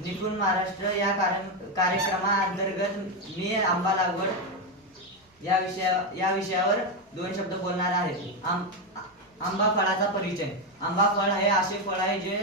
निपुण महाराष्ट्र या कार्यक्रमाअंतर्गत मी आंबा लागवड या विषयावर 2 शब्द बोलणार आहे। आंबा फळाचा परिचय। आंबा फळ हे असे फळ आहे जे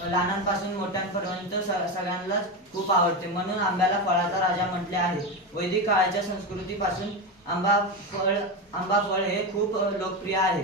लहानांपासून मोठ्यांपर्यंत सगळ्यांनाच खूप आवडते, म्हणून आंब्याला फळाचा राजा म्हटले आहे। वैदिक काळाच्या संस्कृतीपासून आंबा फळ हे खूप लोकप्रिय आहे।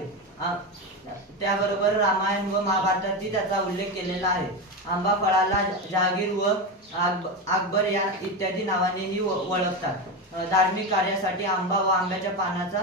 त्याबरोबर रामायण व महाभारतातही त्याचा उल्लेख केलेला आहे। आंबा फळाला जहागीर व अकबर या इत्यादी नावानेही ओळखतात। धार्मिक कार्यासाठी आंबा व आंब्याच्या पानाचा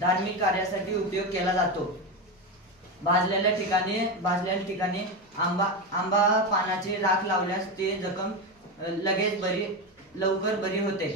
धार्मिक कार्यासाठी उपयोग केला जातो। भाजलेल्या ठिकाणी आंबा पानाची राख लावल्यास ते जखम लवकर बरी होते।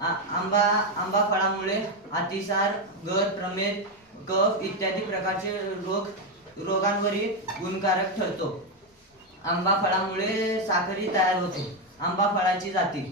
आंबा फळामुळे अतिसार, गर, प्रमेह, कफ इत्यादी प्रकारचे रोगांवरही गुणकारक ठरतो। आंबा फळामुळे साखरही तयार होते। आंबा फळाची जाती।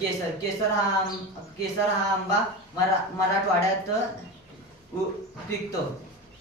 केसर हा आंबा मराठवाड्यात पिकतो।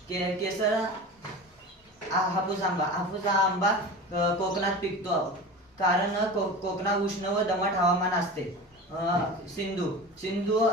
केसर हापूस हा आंबा कोकणात पिकतो, कारण कोकणात उष्ण व दमट हवामान असते। सिंधू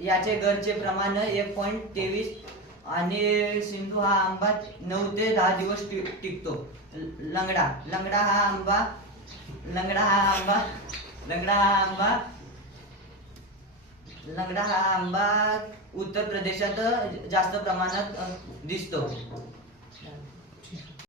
याचे गरचे प्रमाण 1.23 आणि सिंधू हा आंबा 9 ते 10 दिवस टिकतो। लंगडा हा आंबा उत्तर प्रदेशात जास्त प्रमाणात दिसतो।